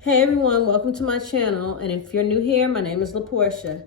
Hey everyone, welcome to my channel. And if you're new here, my name is LaPortia.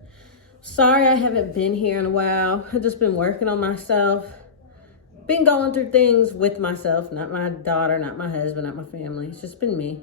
Sorry I haven't been here in a while. I've just been working on myself. Been going through things with myself, not my daughter, not my husband, not my family. It's just been me.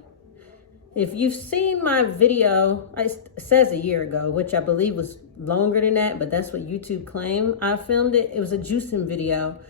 If you've seen my video, it says a year ago, which I believe was longer than that, but that's what YouTube claimed. I filmed it. It was a juicing video.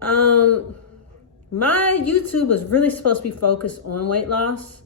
My YouTube was really supposed to be focused on weight loss,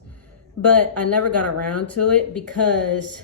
but I never got around to it because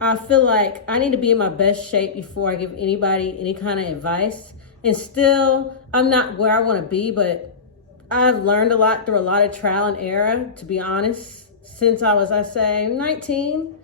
I feel like I need to be in my best shape before I give anybody any kind of advice. And still, I'm not where I want to be, but I've learned a lot through a lot of trial and error, to be honest, since I was, 19.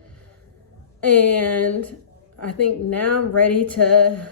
And I think now I'm ready to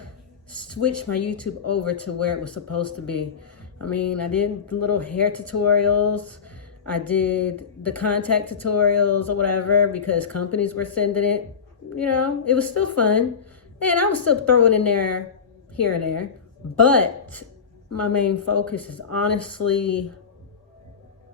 switch my YouTube over to where it was supposed to be. I mean, I did the little hair tutorials. I did the contact tutorials or whatever because companies were sending it. You know, it was still fun. And I was still throwing in there here and there. But my main focus is honestly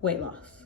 weight loss.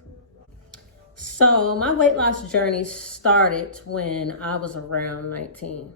So my weight loss journey started when I was around 19.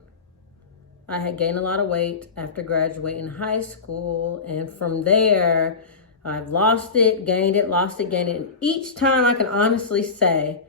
I had gained a lot of weight after graduating high school. And from there, I've lost it, gained it, lost it, gained it. And each time I can honestly say,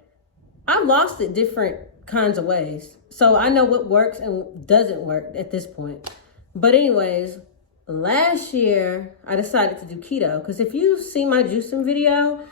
I've lost it different kinds of ways. So I know what works and doesn't work at this point. But anyways, last year I decided to do keto. Because if you see my juicing video,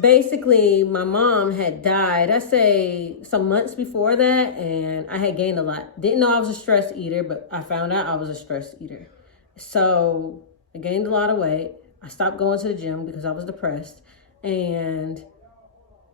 basically my mom had died, I say some months before that. And I had gained a lot. Didn't know I was a stress eater, but I found out I was a stress eater. So I gained a lot of weight. I stopped going to the gym because I was depressed, and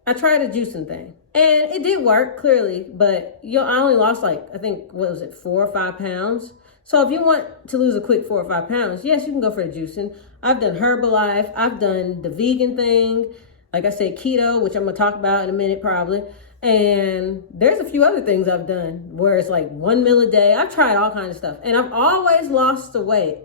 I tried a juicing thing, and it did work clearly, but I only lost I think, what was it, 4 or 5 pounds. So if you want to lose a quick 4 or 5 pounds, yes, you can go for the juicing. I've done Herbalife. I've done the vegan thing. Like I said, keto, which I'm going to talk about in a minute probably. And there's a few other things I've done where it's like 1 meal a day. I've tried all kinds of stuff, and I've always lost the weight,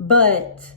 but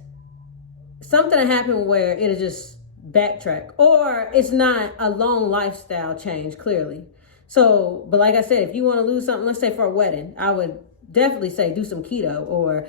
something happened where it'll just backtrack, or it's not a long lifestyle change, clearly. So, but like I said, if you want to lose something, let's say for a wedding, I would definitely say do some keto or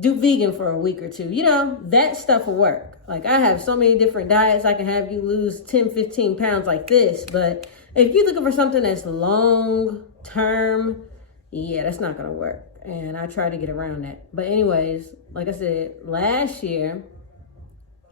do vegan for a week or two. You know, that stuff will work. Like I have so many different diets. I can have you lose 10, 15 pounds like this. But if you're looking for something that's long term, yeah, that's not going to work. And I try to get around that. But anyways, like I said, last year,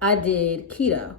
I did keto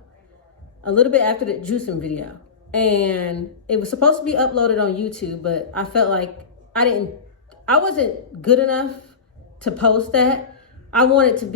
a little bit after the juicing video, and it was supposed to be uploaded on YouTube, but I felt like I wasn't good enough to post that. I wanted to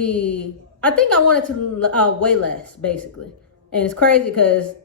weigh less, basically. And it's crazy because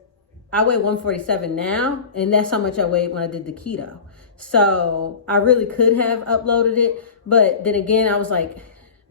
I weigh 147 now, and that's how much I weighed when I did the keto. So I really could have uploaded it, but then again, I was like,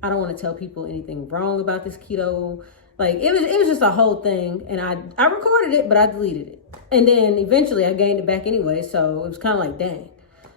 I don't want to tell people anything wrong about this keto. Like it was just a whole thing, and I recorded it, but I deleted it. And then eventually I gained it back anyway, so it was kind of like, dang.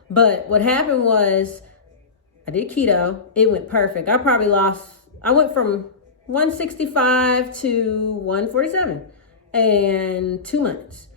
But what happened was I did keto. It went perfect. I went from 165 to 147 in 2 months.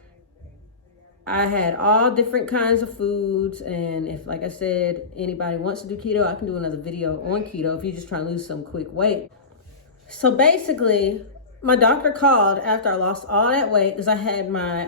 I had all different kinds of foods, and if, like I said, anybody wants to do keto, I can do another video on keto if you're just trying to lose some quick weight. So basically, my doctor called after I lost all that weight because I had my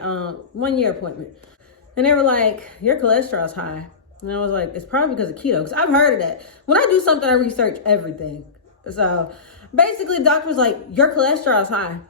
1-year appointment. And they were like, your cholesterol's high. And I was like, it's probably because of keto. Because I've heard of that. When I do something, I research everything. So basically, the doctor was like, your cholesterol's high.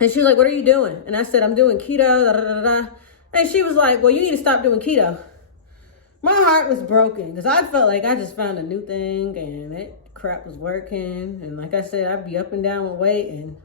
And she was like, what are you doing? And I said, I'm doing keto, da, da, da, da. And she was like, well, you need to stop doing keto. My heart was broken because I felt like I just found a new thing and it crap was working. And like I said, I'd be up and down with weight, and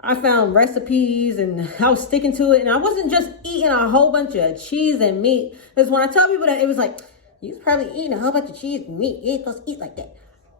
I found recipes and I was sticking to it. And I wasn't just eating a whole bunch of cheese and meat. Because when I tell people that, it was like, you're probably eating a whole bunch of cheese and meat. You ain't supposed to eat like that.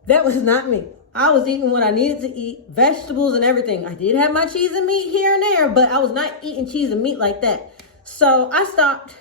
That was not me. I was eating what I needed to eat, vegetables and everything. I did have my cheese and meat here and there, but I was not eating cheese and meat like that. So I stopped.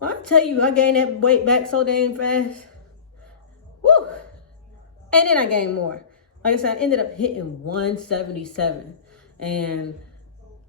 Well, I tell you, I gained that weight back so dang fast. Woo! And then I gained more. Like I said, I ended up hitting 177. And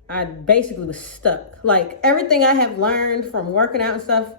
I basically was stuck. Like everything I have learned from working out and stuff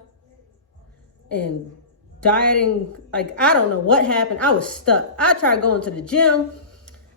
and dieting, like I don't know what happened. I was stuck. I tried going to the gym.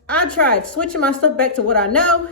I tried switching my stuff back to what I know.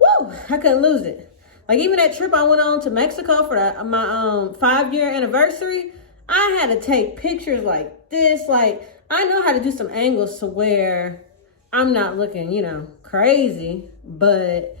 Woo, I couldn't lose it. Like even that trip I went on to Mexico for my 5-year anniversary, I had to take pictures like this. Like I know how to do some angles to where I'm not looking, crazy. But,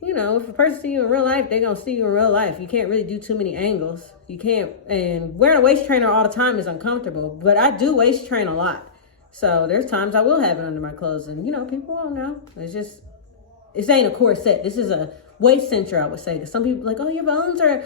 if a person see you in real life, they're going to see you in real life. You can't really do too many angles. You can't. And wearing a waist trainer all the time is uncomfortable. But I do waist train a lot. So there's times I will have it under my clothes. And, people won't know. This ain't a corset. This is a waist cincher, I would say. Because some people are like, oh, your bones are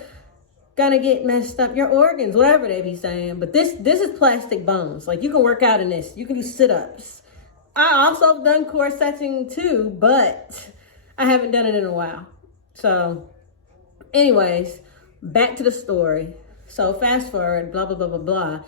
going to get messed up. Your organs, whatever they be saying. But this is plastic bones. Like, you can work out in this. You can do sit-ups. I also have done corsetting too, but I haven't done it in a while. So, anyways, back to the story. So, fast forward, blah, blah, blah, blah, blah.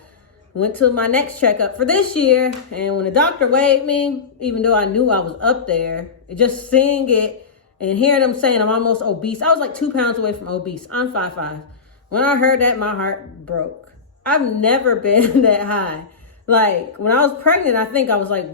Went to my next checkup for this year, and when the doctor weighed me, even though I knew I was up there, just seeing it and hearing them saying I'm almost obese, I was like 2 pounds away from obese. I'm 5'5". When I heard that, my heart broke. I've never been that high. Like, when I was pregnant, I think I was like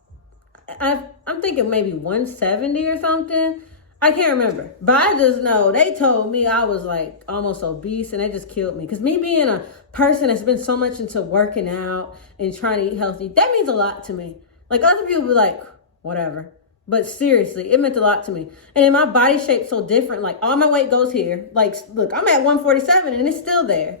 I'm thinking maybe 170 or something. I can't remember. But I just know they told me I was like almost obese, and that just killed me. Because me being a person that's been so much into working out and trying to eat healthy, that means a lot to me. Like other people be like, whatever. But seriously, it meant a lot to me. And then my body shape's so different. Like all my weight goes here. Like, look, I'm at 147 and it's still there.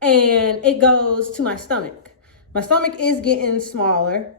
And it goes to my stomach. My stomach is getting smaller.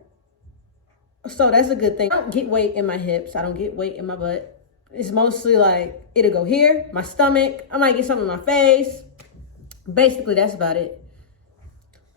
So that's a good thing. I don't get weight in my hips. I don't get weight in my butt. It's mostly like, it'll go here, my stomach. I might get something in my face. Basically, that's about it.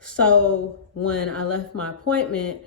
So when I left my appointment,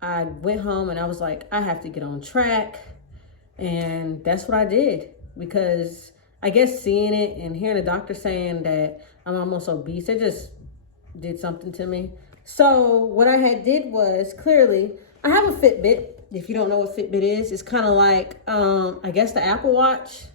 I went home and I was like, I have to get on track. And that's what I did. Because I guess seeing it and hearing the doctor saying that I'm almost obese, it just did something to me. So what I had did was, clearly, I have a Fitbit. If you don't know what Fitbit is, it's kind of like, I guess the Apple Watch.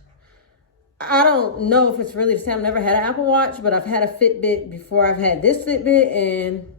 I don't know if it's really the same. I've never had an Apple Watch, but I've had a Fitbit before I've had this Fitbit, and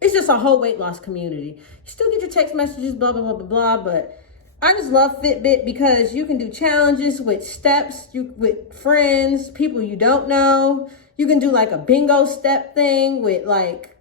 it's just a whole weight loss community. You still get your text messages, blah, blah, blah, blah, blah, but I just love Fitbit because you can do challenges with steps, with friends, people you don't know. You can do like a bingo step thing with like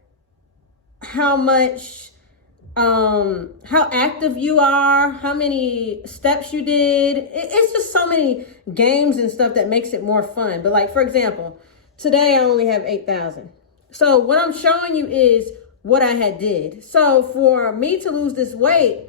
how active you are, how many steps you did. It's just so many games and stuff that makes it more fun. But like, for example, today I only have 8,000. So what I'm showing you is what I had did. So for me to lose this weight,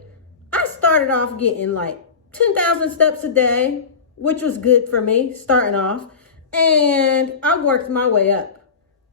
I started off getting like 10,000 steps a day, which was good for me starting off. And I worked my way up.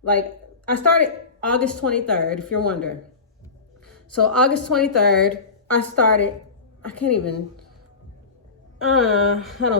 Like I started August 23rd, if you're wondering. So August 23rd, I started, I don't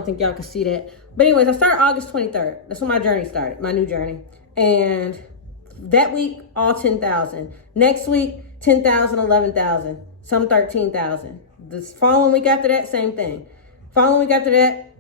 think y'all can see that. But anyways, I started August 23rd. That's when my journey started, my new journey. And that week, all 10,000. Next week, 10,000, 11,000, some 13,000. This following week after that, same thing. Following week after that,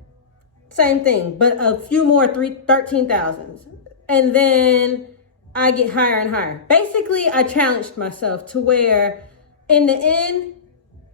same thing. But a few more 13,000s. And then I get higher and higher. Basically, I challenged myself to where in the end,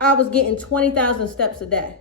I was getting 20,000 steps a day.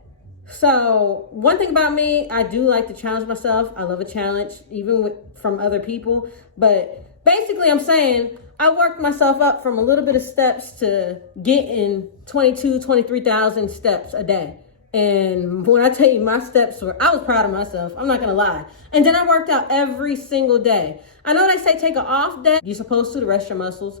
So one thing about me, I do like to challenge myself. I love a challenge, even from other people. But basically, I'm saying I worked myself up from a little bit of steps to getting 23,000 steps a day. And when I tell you my steps I was proud of myself. I'm not going to lie. And then I worked out every single day. I know they say take an off day. You're supposed to rest your muscles.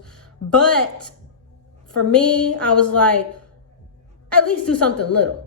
But for me, I was like, at least do something little.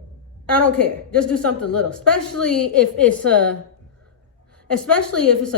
I don't care. Just do something little. Especially if it's a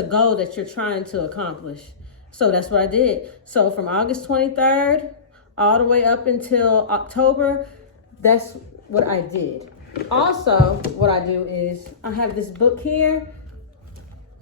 goal that you're trying to accomplish. So that's what I did. So from August 23rd all the way up until October, that's what I did. Also, what I do is I have this book here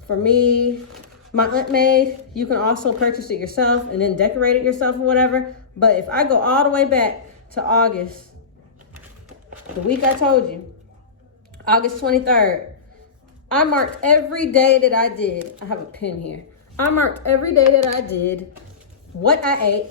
for me, my aunt made. You can also purchase it yourself and then decorate it yourself or whatever. But if I go all the way back to August, the week I told you, August 23rd. I marked every day that I did. I have a pen here. I marked every day that I did, what I ate.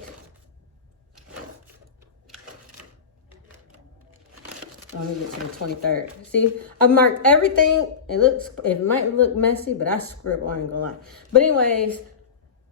Let me get to the 23rd. See, I marked everything. It might look messy, but I scribbled, I ain't gonna lie. But anyways,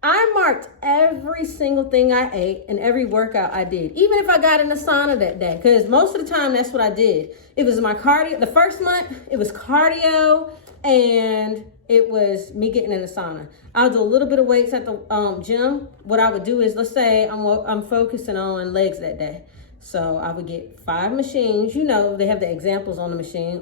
I marked every single thing I ate and every workout I did, even if I got in the sauna that day, because most of the time that's what I did. It was my cardio. The first month, it was cardio and it was me getting in the sauna. I'll do a little bit of weights at the gym. What I would do is, let's say I'm focusing on legs that day. So I would get 5 machines. You know, they have the examples on the machine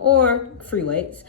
or free weights.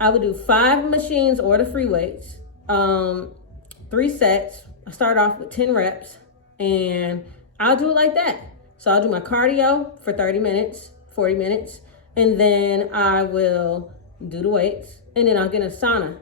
I would do 5 machines or the free weights, 3 sets. I start off with 10 reps and I'll do it like that. So I'll do my cardio for 30 minutes, 40 minutes, and then I will do the weights and then I'll get in a sauna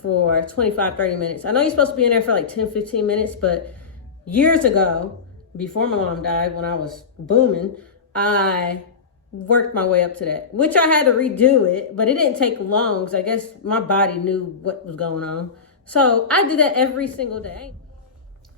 for 25, 30 minutes. I know you're supposed to be in there for like 10, 15 minutes, but years ago, before my mom died, when I was booming, I worked my way up to that, which I had to redo it, but it didn't take long because I guess my body knew what was going on. So I do that every single day.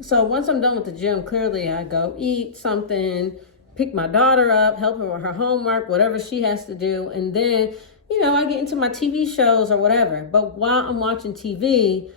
So once I'm done with the gym, clearly I go eat something, pick my daughter up, help her with her homework, whatever she has to do. And then, you know, I get into my TV shows or whatever. But while I'm watching TV,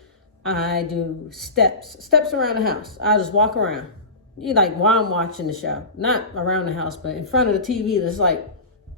I do steps around the house. I just walk around. Like while I'm watching the show, not around the house, but in front of the TV, that's like,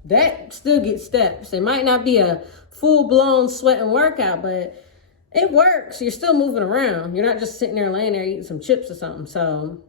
that still gets steps. It might not be a full-blown sweating workout, but it works. You're still moving around. You're not just sitting there laying there eating some chips or something. So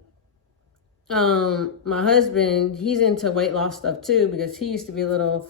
my husband, he's into weight loss stuff too, because he used to be a little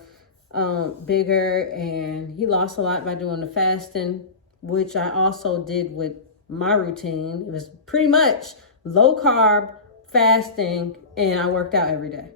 bigger and he lost a lot by doing the fasting, which I also did with my routine. It was pretty much low carb fasting and I worked out every day.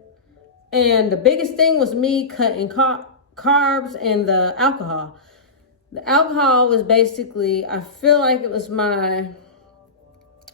And the biggest thing was me cutting carbs and the alcohol. The alcohol was basically, I feel like it was my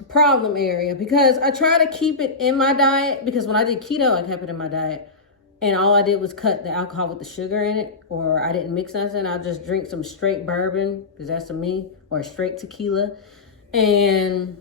problem area because I try to keep it in my diet, because when I did keto, I kept it in my diet. And all I did was cut the alcohol with the sugar in it, or I didn't mix nothing. I'll just drink some straight bourbon, because that's me, or straight tequila. And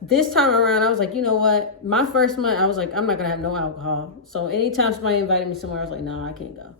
this time around, I was like, you know what? My first month, I was like, I'm not going to have no alcohol. So anytime somebody invited me somewhere, I was like, no, I can't go.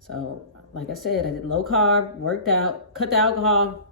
So like I said, I did low carb, worked out, cut the alcohol.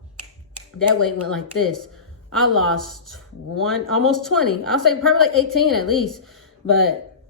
That weight went like this. I lost almost 20. I'll say probably like 18 at least. But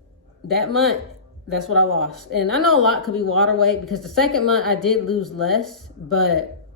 that month, that's what I lost. And I know a lot could be water weight, because the second month I did lose less, but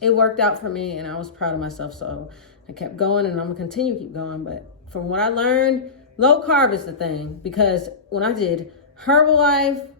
it worked out for me and I was proud of myself. So I kept going and I'm gonna continue to keep going. But from what I learned, low carb is the thing, because when I did Herbalife,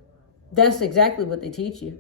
that's exactly what they teach you.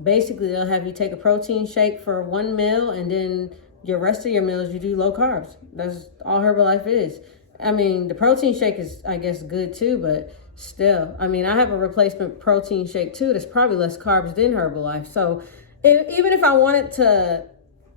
Basically, they'll have you take a protein shake for 1 meal and then your rest of your meals, you do low carbs. That's all Herbalife is. I mean, the protein shake is, I guess, good too, but still, I mean, I have a replacement protein shake too that's probably less carbs than Herbalife. So even if I wanted to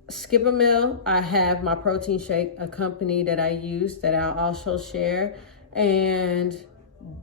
skip a meal, I have my protein shake, a company that I use that I'll also share, and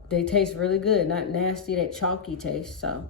they taste really good, not nasty, that chalky taste. So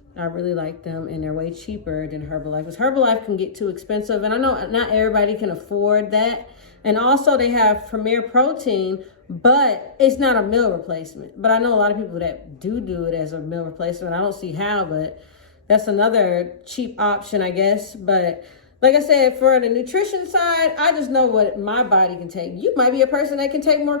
I really like them, and they're way cheaper than Herbalife, because Herbalife can get too expensive, and I know not everybody can afford that. And also they have Premier Protein, but it's not a meal replacement. But I know a lot of people that do it as a meal replacement. I don't see how, but that's another cheap option, I guess. But like I said, for the nutrition side, I just know what my body can take. You might be a person that can take more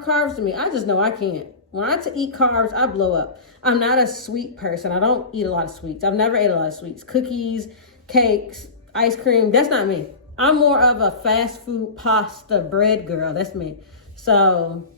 carbs than me. I just know I can't. When I eat carbs, I blow up. I'm not a sweet person. I don't eat a lot of sweets. I've never ate a lot of sweets. Cookies, cakes, ice cream, that's not me. I'm more of a fast food pasta bread girl. That's me. So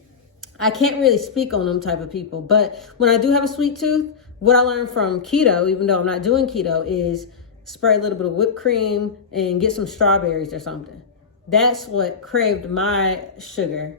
I can't really speak on them type of people. But when I do have a sweet tooth, what I learned from keto, even though I'm not doing keto, is spray a little bit of whipped cream and get some strawberries or something. That's what craved my sugar.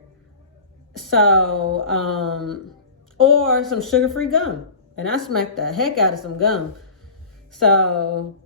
So, or some sugar-free gum. And I smacked the heck out of some gum. So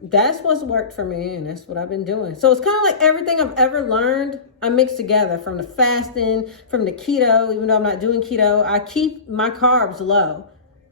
that's what's worked for me, and that's what I've been doing. So it's kind of like everything I've ever learned, I mix together, from the fasting, from the keto. Even though I'm not doing keto, I keep my carbs low.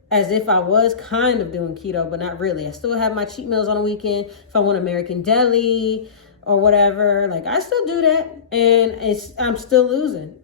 as if I was kind of doing keto, but not really. I still have my cheat meals on the weekend. If I want American deli or whatever, like I still do that, and I'm still losing.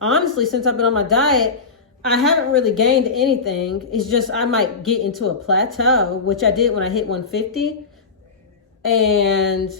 Honestly, since I've been on my diet, I haven't really gained anything. It's just I might get into a plateau, which I did when I hit 150. And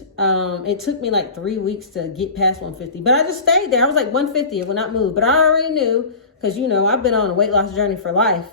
it took me like 3 weeks to get past 150. But I just stayed there. I was like 150. It would not move. But I already knew, because, you know, I've been on a weight loss journey for life.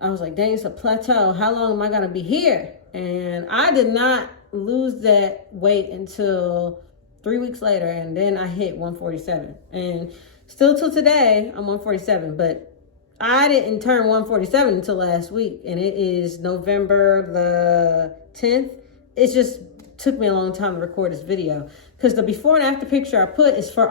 I was like, dang, it's a plateau. How long am I going to be here? And I did not lose that weight until 3 weeks later. And then I hit 147. And still till today, I'm 147. But I didn't turn 147 until last week. And it is November the 10th. It just took me a long time to record this video. Because the before and after picture I put is for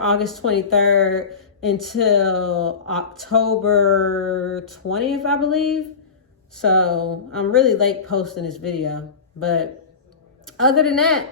August 23rd until October 20th, I believe. So I'm really late posting this video. But other than that,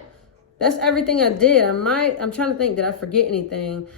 that's everything I did. I'm trying to think, did I forget anything?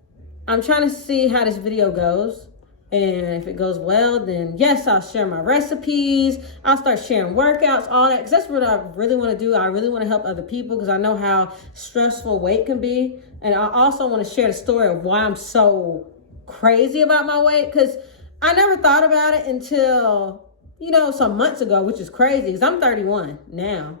I'm trying to see how this video goes. And if it goes well, then yes, I'll share my recipes. I'll start sharing workouts, all that. Because that's what I really want to do. I really want to help other people because I know how stressful weight can be. And I also want to share the story of why I'm so crazy about my weight. Because I never thought about it until, you know, some months ago, which is crazy because I'm 31 now.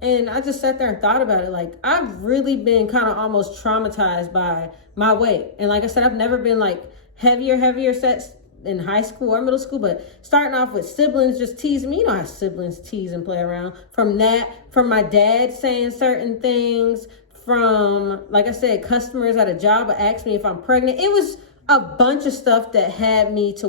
And I just sat there and thought about it. Like, I've really been kind of almost traumatized by my weight. And like I said, I've never been like heavier sets in high school or middle school, but starting off with siblings just teasing me. You know how siblings tease and play around. From that, from my dad saying certain things, from, like I said, customers at a job asked me if I'm pregnant. It was a bunch of stuff that had me to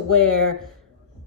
where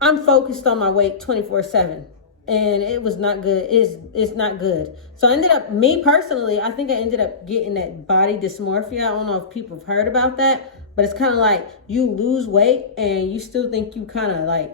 I'm focused on my weight 24/7. And it was not good. It's not good. So I ended up, me personally, I think I ended up getting that body dysmorphia. I don't know if people have heard about that, but it's kind of like you lose weight and you still think you kind of like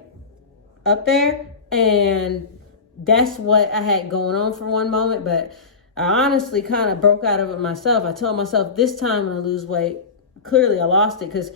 up there. And that's what I had going on for one moment. But I honestly kind of broke out of it myself. I told myself this time when I lose weight, clearly I lost it, because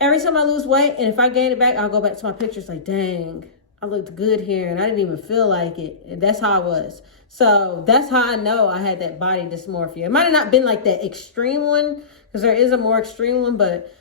every time I lose weight and if I gain it back, I'll go back to my pictures like, dang, I looked good here and I didn't even feel like it. And that's how I was. So that's how I know I had that body dysmorphia. It might have not been like that extreme one, because there is a more extreme one, but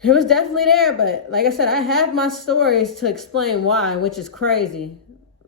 it was definitely there. But like I said, I have my stories to explain why, which is crazy.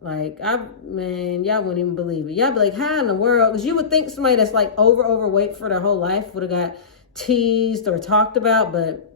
Like, man, y'all wouldn't even believe it. Y'all be like, how in the world? Because you would think somebody that's like overweight for their whole life would have got teased or talked about, but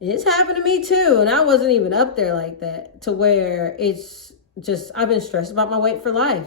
it's happened to me too. And I wasn't even up there like that, to where it's just, I've been stressed about my weight for life.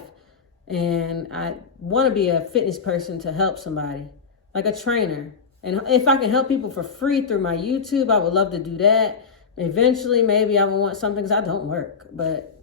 And I want to be a fitness person to help somebody, like a trainer. And if I can help people for free through my YouTube, I would love to do that. Eventually, maybe I would want something, because I don't work. But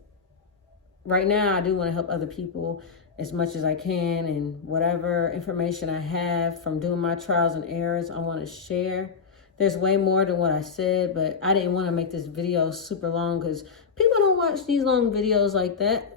right now, I do want to help other people as much as I can. And whatever information I have from doing my trials and errors, I want to share. There's way more than what I said, but I didn't want to make this video super long because people don't watch these long videos like that.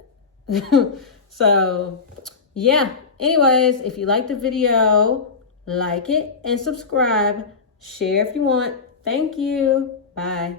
So, yeah. Anyways, if you like the video, like it and subscribe. Share if you want. Thank you. Bye.